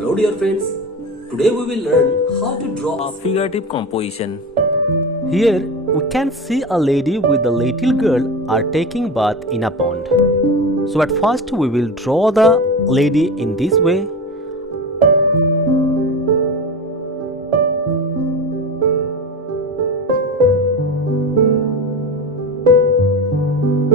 Hello dear friends, today we will learn how to draw a figurative composition. Here we can see a lady with a little girl are taking bath in a pond. So at first we will draw the lady in this way.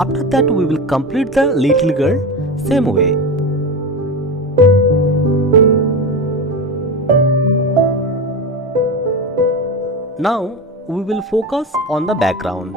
After that we will complete the little girl same way. Now we will focus on the background.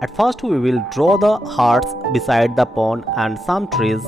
At first we will draw the hearts beside the pond and some trees.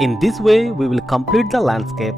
In this way we will complete the landscape.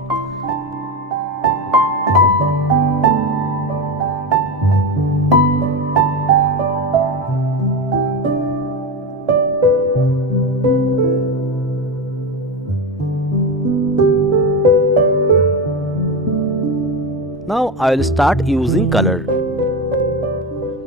Now I will start using color.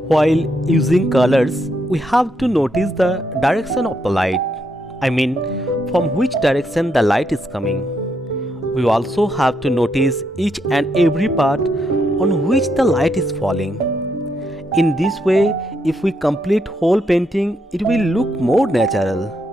While using colors, we have to notice the direction of the light. I mean, from which direction the light is coming. We also have to notice each and every part on which the light is falling. In this way, if we complete whole painting, it will look more natural.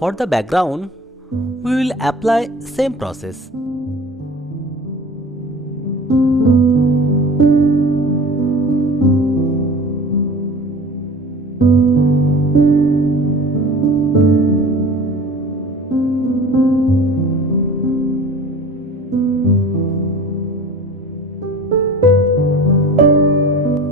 For the background, we will apply same process.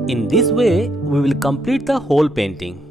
In this way, we will complete the whole painting.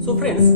So friends,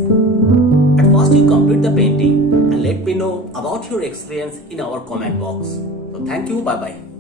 at first you complete the painting and let me know about your experience in our comment box. So thank you, bye bye.